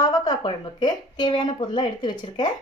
பாவக்காய் குழம்புக்கு தேவையான பொருளாக எடுத்து வச்சுருக்கேன்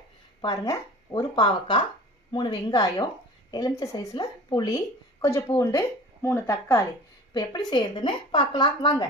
பாருங்கள். ஒரு பாவக்காய், 3 வெங்காயம், எலுமிச்சை சைஸில் புளி, கொஞ்சம் பூண்டு, 3 தக்காளி. இப்போ எப்படி செய்யறதுன்னு பார்க்கலாம் வாங்க.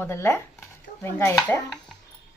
முதல்ல வெங்காயத்தை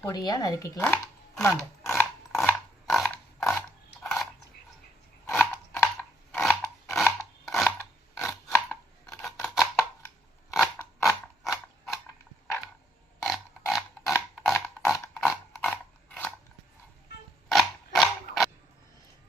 பொடியாக நறுக்கிக்கலாம் வாங்க.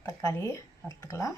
தக்காளி வறுத்துக்கலாம்.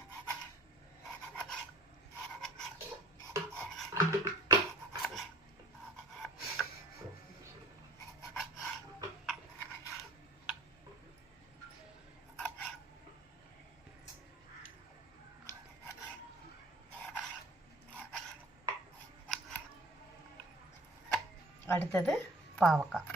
அடுத்தது பாவக்காய்.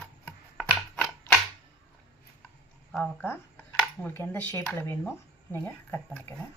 உங்களுக்கு எந்த ஷேப்பில் வேணுமோ நீங்கள் கட் பண்ணிக்கணும்.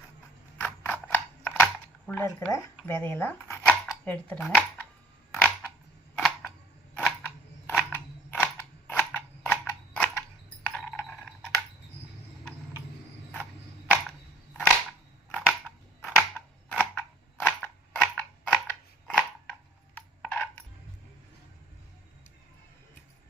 உள்ளே இருக்கிற விதையெல்லாம் எடுத்துடுங்க.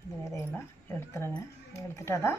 இந்த விதையெல்லாம் எடுத்துடுங்க. எடுத்துட்டா தான்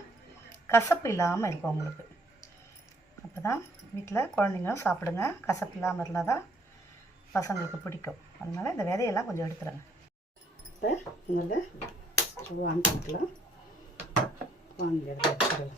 கசப்பு இல்லாமல் இருக்கும் உங்களுக்கு. அப்போ தான் வீட்டில் குழந்தைங்க சாப்பிடுங்க. கசப்பு இல்லாமல் இருந்தால் தான் பசங்களுக்கு பிடிக்கும். அதனால் இந்த விதையெல்லாம் கொஞ்சம் எடுத்துடுங்க. இப்போ இங்கே ஆன் பண்ணிக்கலாம். வாங்கி எடுத்துக்கலாம்.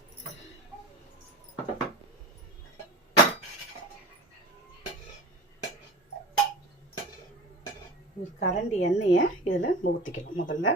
கரண்டி எண்ணெயை இதில் ஊற்றிக்கலாம். முதல்ல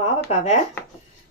பாவக்காவை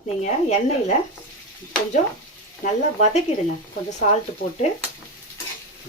நீங்கள் எண்ணெயில் கொஞ்சம் நல்லா வதக்கிடுங்க. கொஞ்சம் சால்ட்டு போட்டு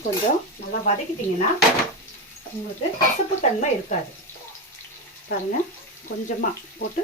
கொஞ்சம் நல்லா வதக்கிட்டிங்கன்னா உங்களுக்கு கசப்பு தன்மை இருக்காது. பாருங்கள், கொஞ்சமாக போட்டு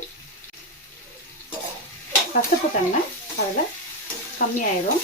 கசப்பு தன்மை அதில் கம்மியாயிடும்.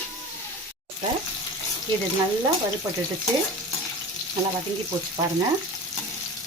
இப்போ இது நல்லா வறுபட்டுடுச்சு, நல்லா வதங்கி போச்சு பாருங்கள்.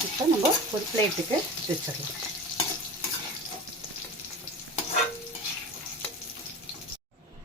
இப்போ நம்ம ஒரு பிளேட்டுக்கு வச்சிடலாம்.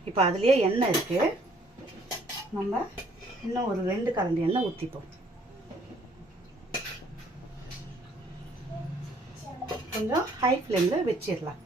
இப்போ அதுலேயே எண்ணெய் இருக்குது. நம்ம இன்னும் ஒரு 2 கரண்டி எண்ணெய் ஊற்றிப்போம். கொஞ்சம் ஹை ஃப்ளேமில் வச்சிடலாம்.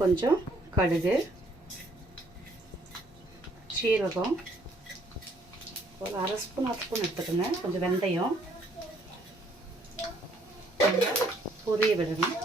கொஞ்சம் கடுகு, சீரகம், ஒரு 1/2 ஸ்பூன் எடுத்துக்கோங்க. கொஞ்சம் வெந்தயம் கொஞ்சம் பொரிய விடணும்.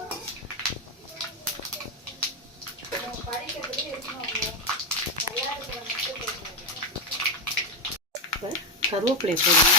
கருவேப்பிலை போடுங்க,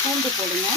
பூண்டு போடுங்க,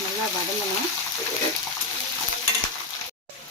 நல்லா வதங்கணும்.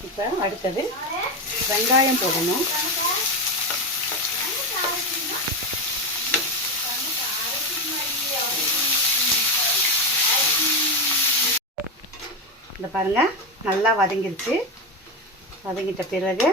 இப்போ அடுத்தது வெங்காயம் போடணும். இந்த பாருங்கள், நல்லா வதங்கிருச்சு. வதங்கிட்ட பிறகு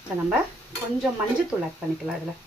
இப்போ நம்ம கொஞ்சம் மஞ்சத்தூள் ஆட் பண்ணிக்கலாம். அதில்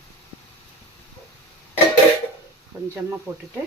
கொஞ்சமாக போட்டுட்டு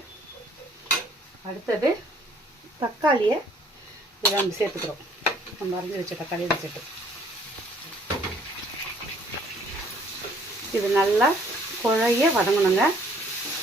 அடுத்தது தக்காளியை இதில் நம்ம சேர்த்துக்கிறோம். நம்ம அரைஞ்சி வச்ச தக்காளியை சேர்த்து இது நல்லா குழைய வதங்கணுங்க.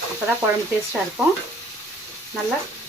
அப்போ தான் குழம்பு டேஸ்ட்டாக இருக்கும்.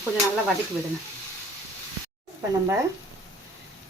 கொஞ்சம் நல்லா வதக்கி விடுங்க. இப்போ நம்ம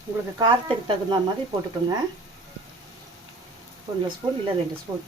உங்களுக்கு காரத்துக்கு தகுந்த மாதிரி போட்டுக்கோங்க. 1 ஸ்பூன் இல்லை 2 ஸ்பூன்.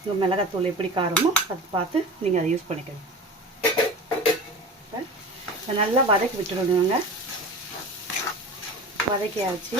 உங்கள் மிளகாத்தூள் எப்படி காரமோ அதை பார்த்து நீங்கள் அதை யூஸ் பண்ணிக்கணும். இப்போ நல்லா வதக்கி விட்டுடுங்க. வதக்கியாச்சு.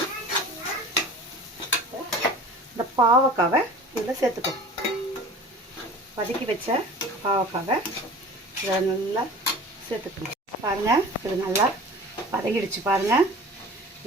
இந்த பாவக்காவை இதில் சேர்த்துக்கோ. வதக்கி வச்ச பாவக்காவை இதில் நல்லா சேர்த்துக்கணும். பாருங்கள், இது நல்லா வதங்கிடுச்சு பாருங்கள்.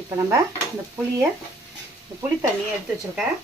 இப்போ நம்ம இந்த புளி தண்ணியை எடுத்து வச்சுருக்கேன்.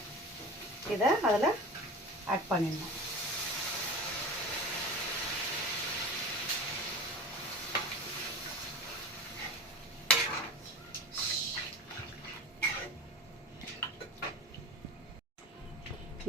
இதை அதில் ஆட் பண்ணிடணும்.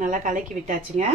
நல்லா கலக்கி விட்டாச்சுங்க.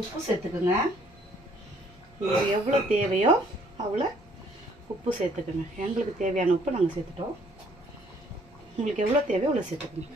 உப்பு சேர்த்துக்குங்க. உங்களுக்கு எவ்வளோ தேவையோ அவ்வளோ உப்பு சேர்த்துக்குங்க. எங்களுக்கு தேவையான உப்பு நாங்கள் சேர்த்துட்டோம். உங்களுக்கு எவ்வளோ தேவையோ அவ்வளோ சேர்த்துக்குங்க.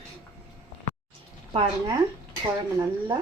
பாருங்கள், குழம்பு நல்லா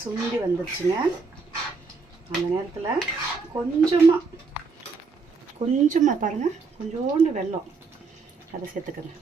சுண்டி வந்துருச்சுங்க. அந்த நேரத்தில் கொஞ்சமாக பாருங்கள், கொஞ்சோண்டு வெல்லம் அதை சேர்த்துக்கங்க.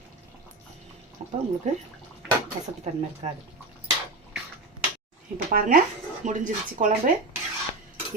அப்போ உங்களுக்கு கசப்பு தன்மை இருக்காது. இப்போ பாருங்கள், முடிஞ்சிருச்சு குழம்பு.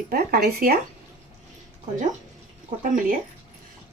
இப்போ கடைசியாக கொஞ்சம் கொத்தமல்லியை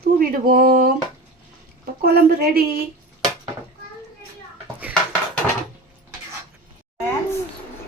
தூவிடுவோம். இப்போ குழம்பு ரெடி.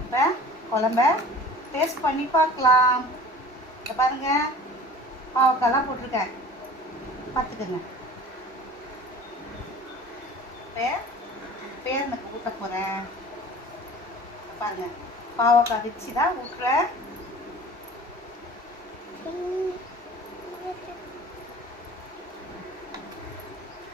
இப்போ குழம்ப டேஸ்ட் பண்ணி பார்க்கலாம். இப்போ பாருங்கள், பாவக்காய்லாம் போட்டிருக்கேன், பார்த்துக்குங்க. பேரனுக்கு ஊற்ற போகிறேன். பாருங்க, பாவக்காய் வச்சு தான் ஊற்றுறேன்.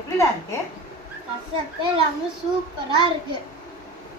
எப்படிடா இருக்கு? கசப்பே இல்லாமல் சூப்பராக இருக்கு.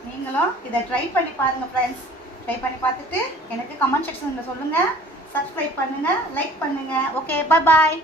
நீங்களும் இதை ட்ரை பண்ணி பாருங்க ஃப்ரெண்ட்ஸ். ட்ரை பண்ணி பார்த்துட்டு எனக்கு கமெண்ட் செக்ஷனில் சொல்லுங்கள். சப்ஸ்கிரைப் பண்ணுங்கள், லைக் பண்ணுங்கள். ஓகே, பாய்.